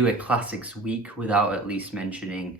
do a classics week without at least mentioning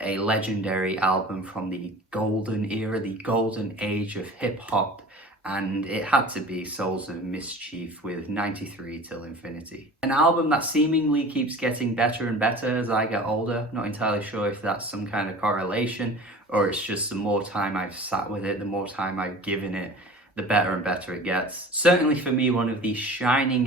a legendary album from the golden era, the golden age of hip hop, and it had to be Souls of Mischief with 93 Till Infinity. An album that seemingly keeps getting better and better as I get older. Not entirely sure if that's some kind of correlation or it's just the more time I've sat with it, the more time I've given it, the better and better it gets. Certainly for me, one of the shining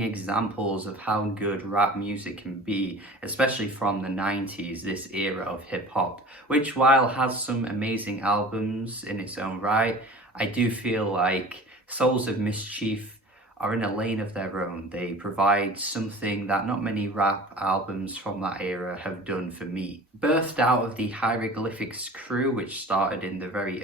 examples of how good rap music can be, especially from the 90s, this era of hip hop, which while has some amazing albums in its own right, I do feel like Souls of Mischief are in a lane of their own. They provide something that not many rap albums from that era have done for me. Birthed out of the Hieroglyphics crew, which started in the very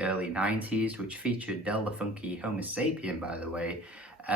early 90s, which featured Del the Funky Homo Sapien, by the way,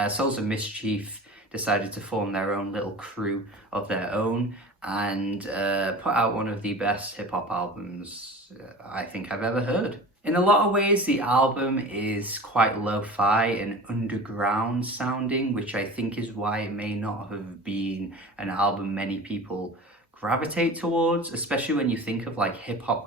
Souls of Mischief decided to form their own little crew of their own and put out one of the best hip-hop albums I think I've ever heard. In a lot of ways, the album is quite lo-fi and underground sounding, which I think is why it may not have been an album many people gravitate towards, especially when you think of like hip-hop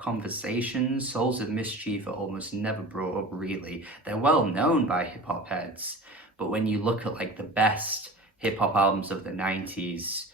conversations. Souls of Mischief are almost never brought up really. They're well known by hip-hop heads, but when you look at like the best hip-hop albums of the 90s,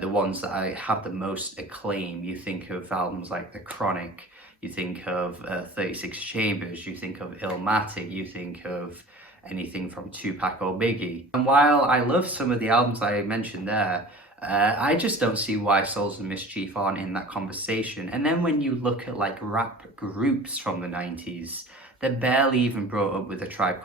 the ones that I have the most acclaim, you think of albums like The Chronic, you think of 36 Chambers, you think of Illmatic, you think of anything from Tupac or Biggie. And while I love some of the albums I mentioned there, I just don't see why Souls of Mischief aren't in that conversation. And then when you look at like rap groups from the 90s, they're barely even brought up with A Tribe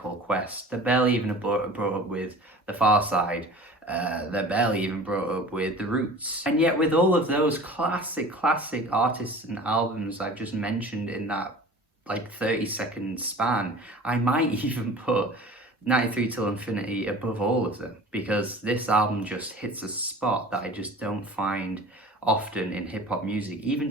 Called Quest. They're barely even brought up with The Pharcyde. They're barely even brought up with The Roots. And yet with all of those classic artists and albums I've just mentioned in that like 30-second span, I might even put 93 Till Infinity above all of them, because this album just hits a spot that I just don't find often in hip-hop music, even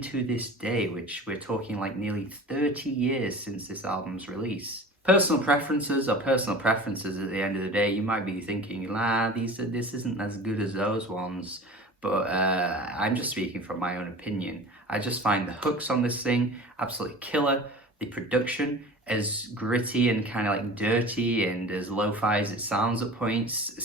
to this day, which we're talking like nearly 30 years since this album's release. Personal preferences are personal preferences at the end of the day. You might be thinking, this isn't as good as those ones, but I'm just speaking from my own opinion. I just find the hooks on this thing absolutely killer. The production, as gritty and kind of like dirty and as lo-fi as it sounds at points,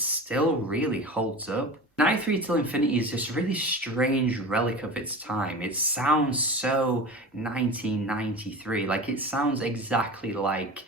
still really holds up. 93 Till Infinity is this really strange relic of its time. It sounds so 1993, like it sounds exactly like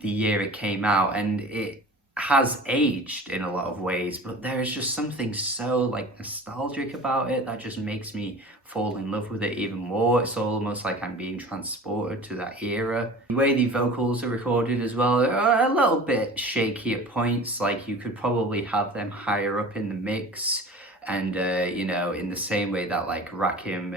the year it came out, and it has aged in a lot of ways, but there is just something so like nostalgic about it that just makes me fall in love with it even more. It's almost like I'm being transported to that era. The way the vocals are recorded as well are a little bit shaky at points, like you could probably have them higher up in the mix. And, you know, in the same way that like Rakim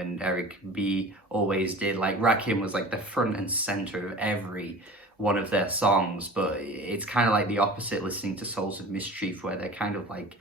and Eric B always did, like Rakim was like the front and center of every one of their songs, but it's kind of like the opposite listening to Souls of Mischief, where they're kind of like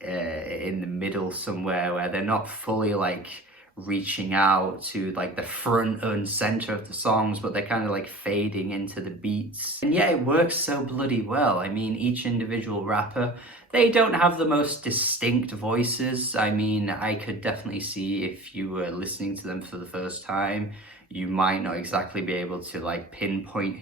in the middle somewhere, where they're not fully like reaching out to like the front and center of the songs, but they're kind of like fading into the beats. And yeah, it works so bloody well. I mean, each individual rapper, they don't have the most distinct voices. I mean, I could definitely see if you were listening to them for the first time, you might not exactly be able to like pinpoint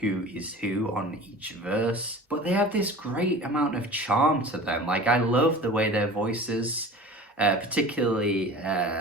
who is who on each verse, but they have this great amount of charm to them. Like I love the way their voices, particularly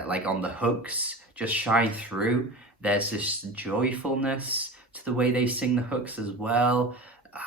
like on the hooks, just shine through. There's this joyfulness to the way they sing the hooks as well.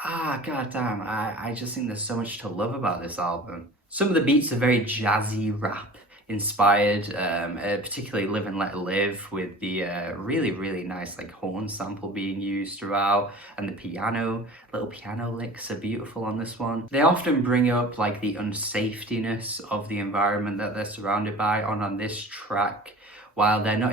Goddamn, I just think there's so much to love about this album. Some of the beats are very jazzy rap inspired, particularly Live and Let Live, with the really nice like horn sample being used throughout, and the little piano licks are beautiful on this one. They often bring up like the unsafetyness of the environment that they're surrounded by on this track. While they're not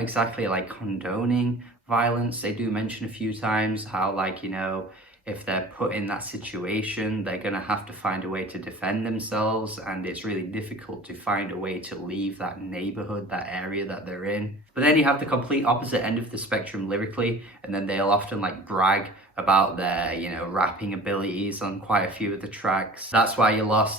exactly like condoning violence, they do mention a few times how, like, you know, if they're put in that situation, they're gonna have to find a way to defend themselves, and it's really difficult to find a way to leave that neighborhood, that area that they're in. But then you have the complete opposite end of the spectrum lyrically, and then they'll often like brag about their, you know, rapping abilities on quite a few of the tracks. That's Why You Lost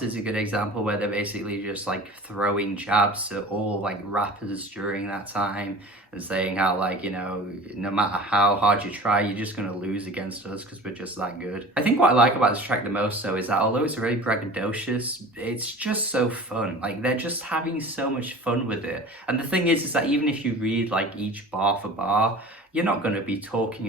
is a good example where they're basically just like throwing jabs at all like rappers during that time and saying how like, you know, no matter how hard you try, you're just gonna lose against us because we're just that good. I think what I like about this track the most though is that although it's very braggadocious, it's just so fun. Like they're just having so much fun with it. And the thing is that even if you read like each bar for bar, you're not going to be talking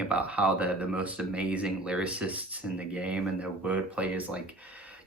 about how they're the most amazing lyricists in the game and their wordplay is like,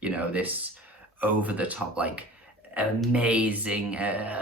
you know, this over the top, like amazing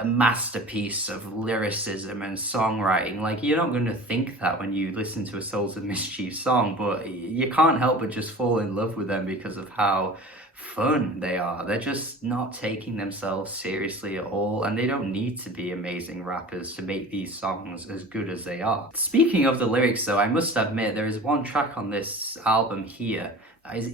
masterpiece of lyricism and songwriting. Like, you're not going to think that when you listen to a Souls of Mischief song, but you can't help but just fall in love with them because of how fun they are. They're just not taking themselves seriously at all, and they don't need to be amazing rappers to make these songs as good as they are. Speaking of the lyrics though, I must admit there is one track on this album here that is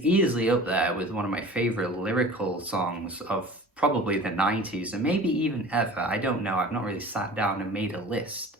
easily up there with one of my favorite lyrical songs of probably the 90s and maybe even ever. I don't know, I've not really sat down and made a list,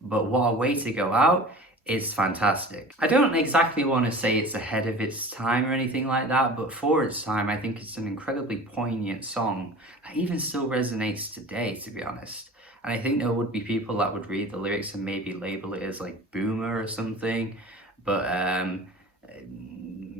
but What a Way to Go Out is fantastic. I don't exactly want to say it's ahead of its time or anything like that, but for its time, I think it's an incredibly poignant song that even still resonates today, to be honest. And I think there would be people that would read the lyrics and maybe label it as like boomer or something, but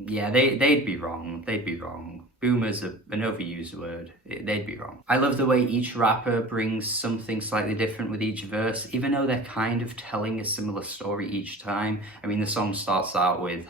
yeah, they'd be wrong. They'd be wrong. Boomer's an overused word. They'd be wrong. I love the way each rapper brings something slightly different with each verse, even though they're kind of telling a similar story each time. I mean, the song starts out with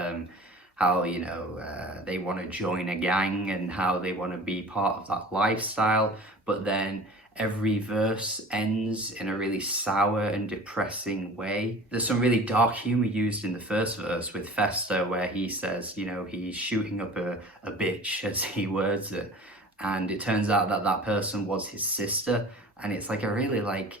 how, you know, they want to join a gang and how they want to be part of that lifestyle, but then every verse ends in a really sour and depressing way. There's some really dark humor used in the first verse with Festa where he says, you know, he's shooting up a bitch, as he words it, and it turns out that that person was his sister, and it's like a really like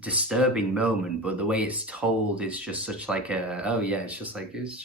disturbing moment, but the way it's told is just such like a, oh yeah, it's just like, it was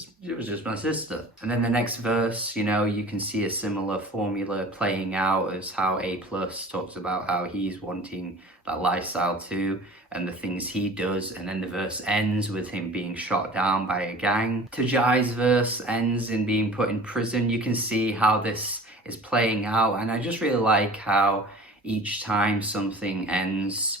just my sister. And then the next verse, you know, you can see a similar formula playing out as how A Plus talks about how he's wanting that lifestyle too and the things he does, and then the verse ends with him being shot down by a gang. Tajai's verse ends in being put in prison. You can see how this is playing out, and I just really like how each time something ends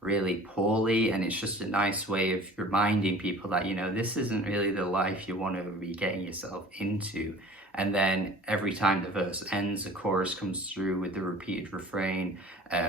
really poorly, and it's just a nice way of reminding people that, you know, this isn't really the life you want to be getting yourself into. And then every time the verse ends, the chorus comes through with the repeated refrain,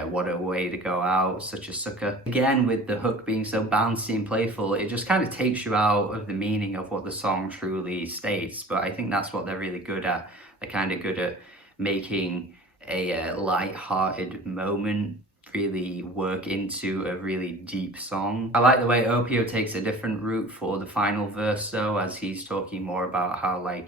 what a way to go out, such a sucker. Again, with the hook being so bouncy and playful, it just kind of takes you out of the meaning of what the song truly states. But I think that's what they're really good at. They're kind of good at making a light-hearted moment really work into a really deep song. I like the way Opio takes a different route for the final verse though, as he's talking more about how like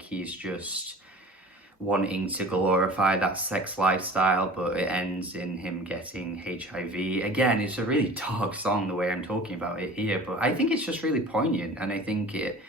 he's just wanting to glorify that sex lifestyle, but it ends in him getting HIV. Again, it's a really dark song the way I'm talking about it here, but I think it's just really poignant, and I think it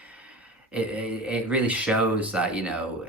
really shows that, you know,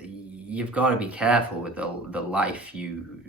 you've got to be careful with the life you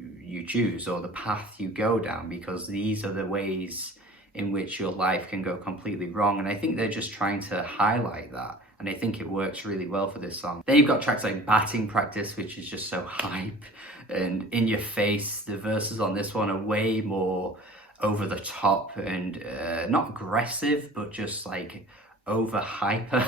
choose or the path you go down, because these are the ways in which your life can go completely wrong. And I think they're just trying to highlight that, and I think it works really well for this song. Then you've got tracks like Batting Practice, which is just so hype and in your face. The verses on this one are way more over the top and not aggressive, but just like over hyper.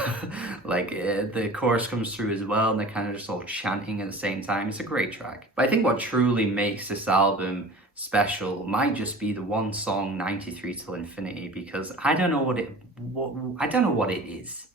Like the chorus comes through as well, and they're kind of just all chanting at the same time. It's a great track. But I think what truly makes this album special might just be the one song, 93 Till Infinity, because I don't know what it is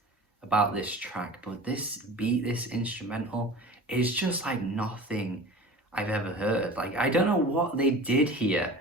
about this track, but this beat, this instrumental is just like nothing I've ever heard. Like, I don't know what they did here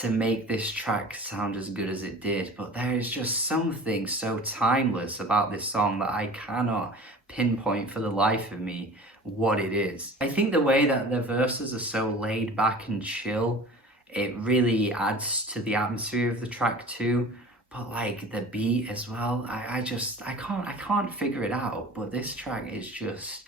to make this track sound as good as it did, but there is just something so timeless about this song that I cannot pinpoint for the life of me what it is. I think the way that the verses are so laid back and chill, it really adds to the atmosphere of the track too. But like the beat as well, I can't figure it out. But this track is just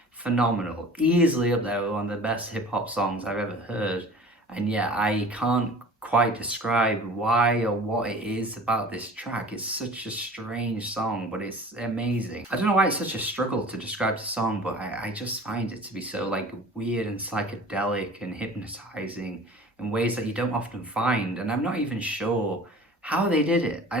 phenomenal, easily up there with one of the best hip hop songs I've ever heard. And yeah, I can't quite describe why or what it is about this track. It's such a strange song, but it's amazing. I don't know why it's such a struggle to describe the song, but I just find it to be so like weird and psychedelic and hypnotizing in ways that you don't often find, and I'm not even sure how they did it. I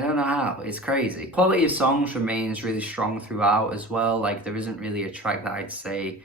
don't know how. It's crazy. Quality of songs remains really strong throughout as well. Like, there isn't really a track that I'd say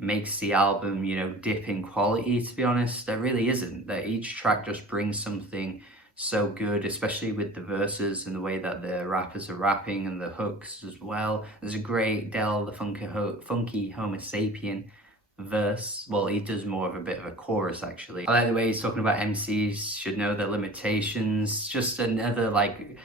makes the album, you know, dip in quality, to be honest. There really isn't. That each track just brings something so good, especially with the verses and the way that the rappers are rapping and the hooks as well. There's a great Del the Funky Homo Sapien verse. Well, he does more of a bit of a chorus, actually. I like the way he's talking about MCs should know their limitations. Just another like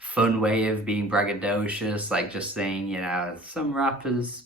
fun way of being braggadocious, like just saying, you know, some rappers,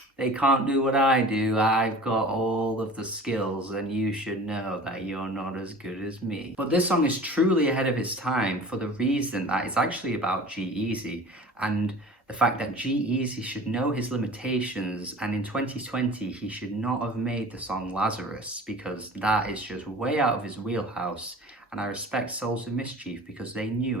they can't do what I do. I've got all of the skills, and you should know that you're not as good as me. But this song is truly ahead of its time for the reason that it's actually about G-Eazy, and the fact that G-Eazy should know his limitations, and in 2020 he should not have made the song Lazarus, because that is just way out of his wheelhouse. And I respect Souls of Mischief because they knew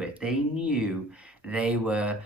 it. They knew they were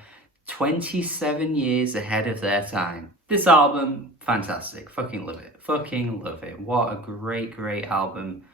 27 years ahead of their time. This album, fantastic. Fucking love it. Fucking love it. What a great, great album.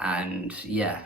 And yeah,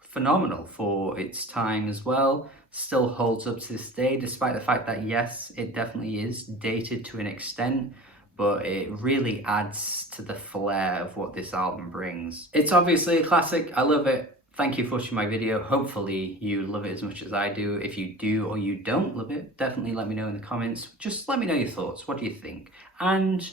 phenomenal for its time as well. Still holds up to this day, despite the fact that, yes, it definitely is dated to an extent, but it really adds to the flair of what this album brings. It's obviously a classic. I love it. Thank you for watching my video. Hopefully you love it as much as I do. If you do or you don't love it, definitely let me know in the comments. Just let me know your thoughts. What do you think? And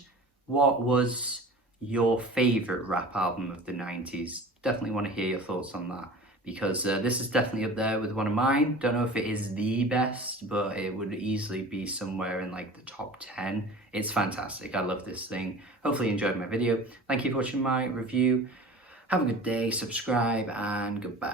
what was your favorite rap album of the 90s? Definitely want to hear your thoughts on that, because this is definitely up there with one of mine. Don't know if it is the best, but it would easily be somewhere in like the top 10. It's fantastic. I love this thing. Hopefully you enjoyed my video. Thank you for watching my review. Have a good day, subscribe, and goodbye.